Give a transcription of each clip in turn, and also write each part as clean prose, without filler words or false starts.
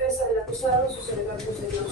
defensa del acusado, sus elementos de Dios.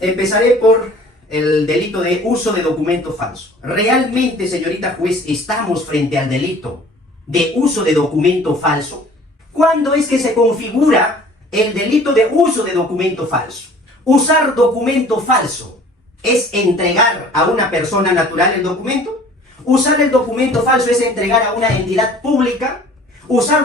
Empezaré por el delito de uso de documento falso. Realmente, señorita juez, estamos frente al delito de uso de documento falso. ¿Cuándo es que se configura el delito de uso de documento falso? Usar documento falso es entregar a una persona natural el documento. Usar el documento falso es entregar a una entidad pública. Usar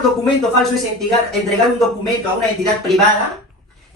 documento falso es entregar un documento a una entidad privada.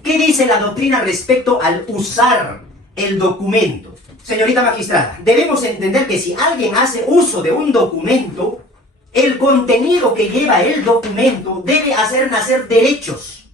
¿Qué dice la doctrina respecto al usar el documento? Señorita magistrada, debemos entender que si alguien hace uso de un documento, el contenido que lleva el documento debe hacer nacer derechos,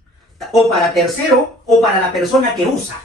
o para tercero o para la persona que usa.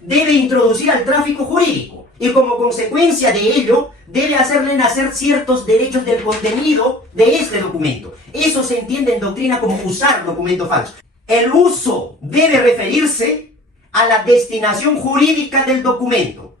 Debe introducir al tráfico jurídico y como consecuencia de ello debe hacerle nacer ciertos derechos del contenido de este documento. Eso se entiende en doctrina como usar documento falso. El uso debe referirse a la destinación jurídica del documento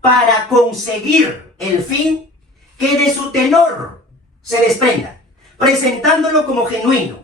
para conseguir el fin que de su tenor se desprenda, presentándolo como genuino.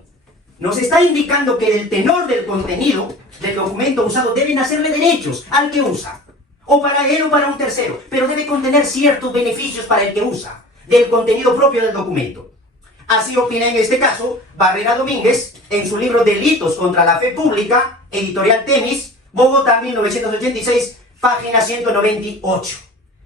Nos está indicando que del tenor del contenido del documento usado deben hacerle derechos al que usa, o para él o para un tercero, pero debe contener ciertos beneficios para el que usa del contenido propio del documento. Así opina en este caso Barrera Domínguez en su libro Delitos contra la Fe Pública, editorial Temis, Bogotá, 1986, página 198.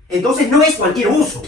Entonces no es cualquier uso.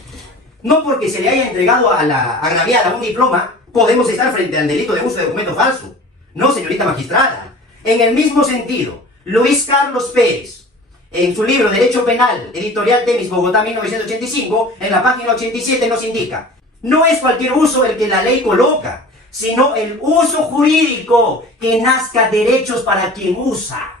No porque se le haya entregado a la agraviada un diploma, podemos estar frente al delito de uso de documento falso. No, señorita magistrada. En el mismo sentido, Luis Carlos Pérez, en su libro Derecho Penal, editorial Temis, Bogotá, 1985, en la página 87 nos indica: no es cualquier uso el que la ley coloca, sino el uso jurídico que nazca derechos para quien usa.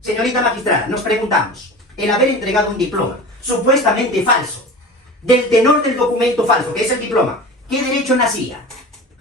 Señorita magistrada, nos preguntamos, el haber entregado un diploma supuestamente falso, del tenor del documento falso, que es el diploma, ¿qué derecho nacía?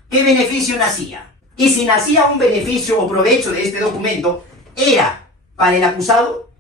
¿Qué beneficio nacía? Y si nacía un beneficio o provecho de este documento, ¿era para el acusado?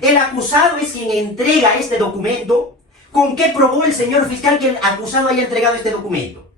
El acusado es quien entrega este documento. ¿Con qué probó el señor fiscal que el acusado haya entregado este documento?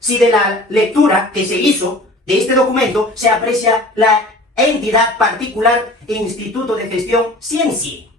Si de la lectura que se hizo de este documento se aprecia la entidad particular e instituto de gestión Cienci.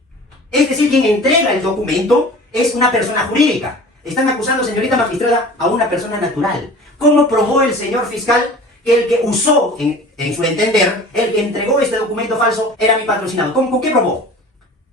Es decir, quien entrega el documento es una persona jurídica. Están acusando, señorita magistrada, a una persona natural. ¿Cómo probó el señor fiscal que el que usó, en su entender, el que entregó este documento falso era mi patrocinado? ¿Con qué probó?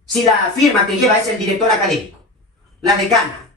Si la firma que lleva es el director académico, la decana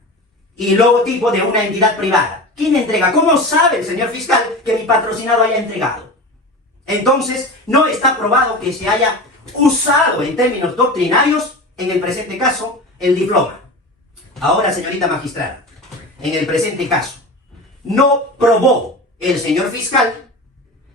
y logotipo de una entidad privada. ¿Quién entrega? ¿Cómo sabe el señor fiscal que mi patrocinado haya entregado? Entonces, no está probado que se haya usado en términos doctrinarios, en el presente caso, el diploma. Ahora, señorita magistrada, en el presente caso, no probó el señor fiscal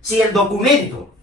si el documento,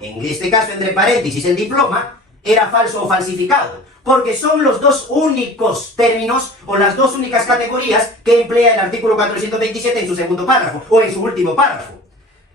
en este caso entre paréntesis el diploma, era falso o falsificado, porque son los dos únicos términos o las dos únicas categorías que emplea el artículo 427 en su segundo párrafo o en su último párrafo.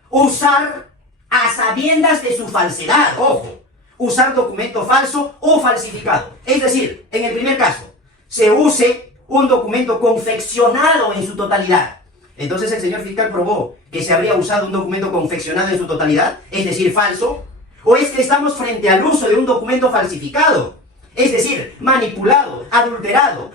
Usar a sabiendas de su falsedad, ojo, usar documento falso o falsificado. Es decir, en el primer caso, se use un documento confeccionado en su totalidad. Entonces el señor fiscal probó que se habría usado un documento confeccionado en su totalidad, es decir, falso, o es que estamos frente al uso de un documento falsificado, es decir, manipulado, adulterado,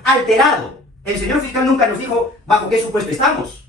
alterado. El señor fiscal nunca nos dijo bajo qué supuesto estamos.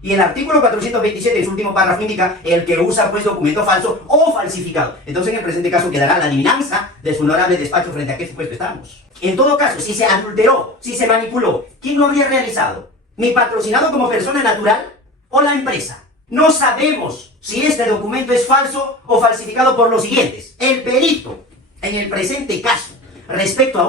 Y el artículo 427 en su último párrafo indica el que usa pues documento falso o falsificado. Entonces en el presente caso quedará la adivinanza de su honorable despacho frente a qué supuesto estamos. En todo caso, si se adulteró, si se manipuló, ¿quién lo habría realizado? ¿Mi patrocinado como persona natural o la empresa? No sabemos si este documento es falso o falsificado por los siguientes. El perito, en el presente caso, respecto a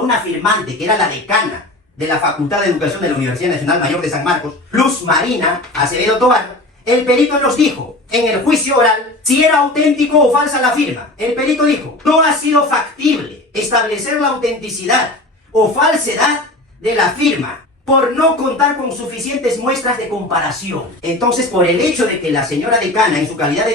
una firmante que era la decana de la Facultad de Educación de la Universidad Nacional Mayor de San Marcos, Luz Marina Acevedo Tobar, el perito nos dijo en el juicio oral si era auténtico o falsa la firma. El perito dijo: no ha sido factible establecer la autenticidad o falsedad de la firma por no contar con suficientes muestras de comparación. Entonces, por el hecho de que la señora decana, en su calidad de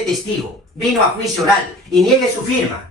testigo, vino a juicio oral y niegue su firma,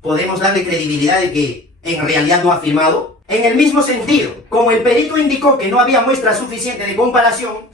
¿podemos darle credibilidad de que en realidad no ha firmado? En el mismo sentido, como el perito indicó que no había muestra suficiente de comparación,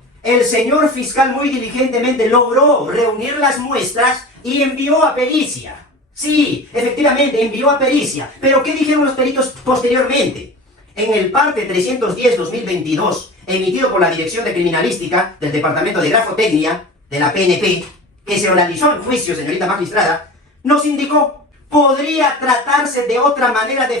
el señor fiscal muy diligentemente logró reunir las muestras y envió a pericia Sí, efectivamente, envió a pericia. Pero ¿qué dijeron los peritos posteriormente? En el parte 310-2022, emitido por la Dirección de Criminalística del Departamento de Grafotecnia de la PNP, que se realizó en juicio, señorita magistrada, nos indicó, podría tratarse de otra manera de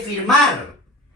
firmar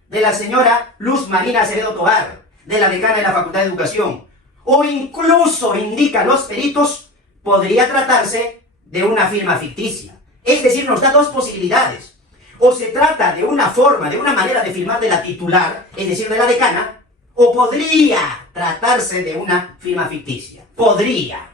de la señora Luz Marina Acevedo Tovar, de la decana de la Facultad de Educación, o incluso, indican los peritos, podría tratarse de una firma ficticia. Es decir, nos da dos posibilidades. O se trata de una forma, de una manera de firmar de la titular, es decir, de la decana, o podría tratarse de una firma ficticia. Podría.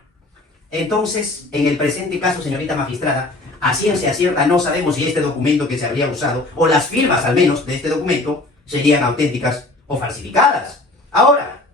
Entonces, en el presente caso, señorita magistrada, a ciencia cierta no sabemos si este documento que se habría usado, o las firmas al menos de este documento, serían auténticas o falsificadas. Ahora,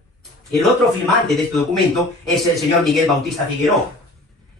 el otro firmante de este documento es el señor Miguel Bautista Figueroa.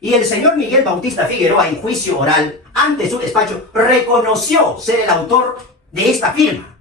Y el señor Miguel Bautista Figueroa, en juicio oral, ante su despacho, reconoció ser el autor de esta firma.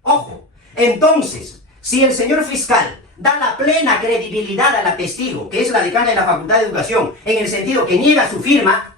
Ojo, entonces, si el señor fiscal da la plena credibilidad a la testigo, que es la decana de la Facultad de Educación, en el sentido que niega su firma,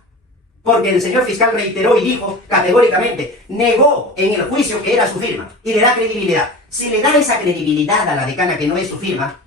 porque el señor fiscal reiteró y dijo categóricamente, negó en el juicio que era su firma, y le da credibilidad. Si le da esa credibilidad a la decana que no es su firma,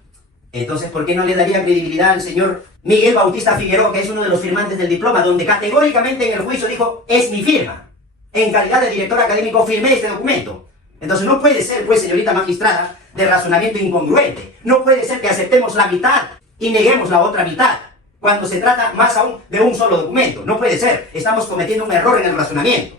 entonces, ¿por qué no le daría credibilidad al señor Miguel Bautista Figueroa, que es uno de los firmantes del diploma, donde categóricamente en el juicio dijo, es mi firma? En calidad de director académico firmé este documento. Entonces no puede ser, pues, señorita magistrada, de razonamiento incongruente. No puede ser que aceptemos la mitad y neguemos la otra mitad, cuando se trata más aún de un solo documento. No puede ser. Estamos cometiendo un error en el razonamiento.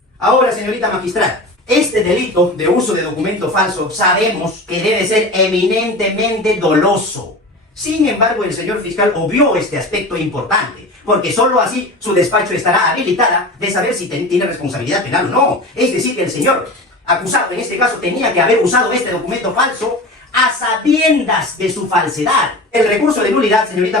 Ahora, señorita magistrada, este delito de uso de documento falso sabemos que debe ser eminentemente doloso. Sin embargo, el señor fiscal obvió este aspecto importante, porque sólo así su despacho estará habilitada de saber si tiene responsabilidad penal o no. Es decir, que el señor acusado en este caso tenía que haber usado este documento falso a sabiendas de su falsedad. El recurso de nulidad, señorita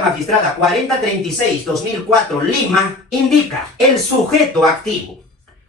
magistrada, 4036-2004, Lima, indica el sujeto activo,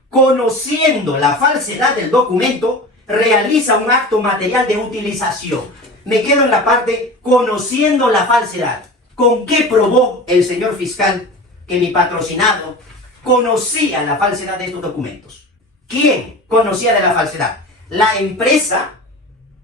conociendo la falsedad del documento, realiza un acto material de utilización. Me quedo en la parte conociendo la falsedad. ¿Con qué probó el señor fiscal que mi patrocinado conocía la falsedad de estos documentos? ¿Quién conocía de la falsedad? ¿La empresa,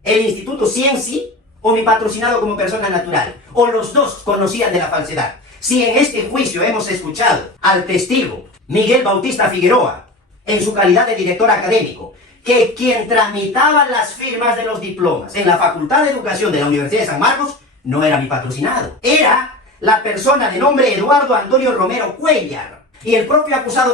el Instituto Cienci o mi patrocinado como persona natural? ¿O los dos conocían de la falsedad? Si en este juicio hemos escuchado al testigo Miguel Bautista Figueroa, en su calidad de director académico, que quien tramitaba las firmas de los diplomas en la Facultad de Educación de la Universidad de San Marcos no era mi patrocinado, era la persona de nombre Eduardo Antonio Romero Cuellar. Y el propio acusado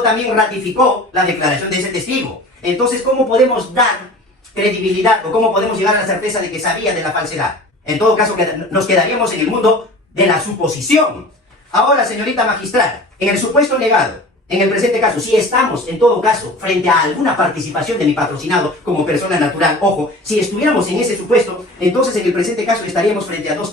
también ratificó la declaración de ese testigo. Entonces, ¿cómo podemos dar credibilidad o cómo podemos llegar a la certeza de que sabía de la falsedad? En todo caso, nos quedaríamos en el mundo de la suposición. Ahora, señorita magistrada, en el supuesto negado, en el presente caso, si estamos, en todo caso, frente a alguna participación de mi patrocinado como persona natural, ojo, si estuviéramos en ese supuesto, entonces en el presente caso estaríamos frente a dos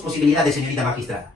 posibilidades, señorita magistrada.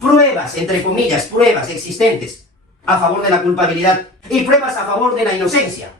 Pruebas, entre comillas, pruebas existentes a favor de la culpabilidad y pruebas a favor de la inocencia,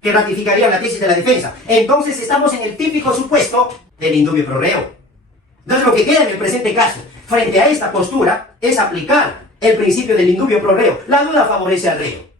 que ratificarían la tesis de la defensa. Entonces estamos en el típico supuesto del indubio pro reo. Entonces lo que queda en el presente caso, frente a esta postura, es aplicar el principio del indubio pro reo. La duda favorece al reo.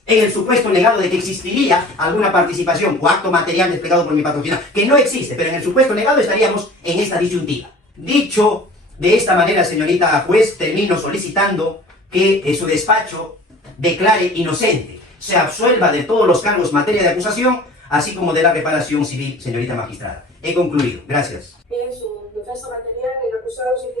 En el supuesto negado de que existiría alguna participación o acto material desplegado por mi patrocinado, que no existe, pero en el supuesto negado estaríamos en esta disyuntiva. Dicho de esta manera, señorita juez, termino solicitando que su despacho declare inocente, se absuelva de todos los cargos materia de acusación, así como de la reparación civil, señorita magistrada. He concluido. Gracias. En su defensa material, el acusado, si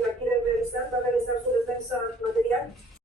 la quiere realizar, va a realizar su defensa material.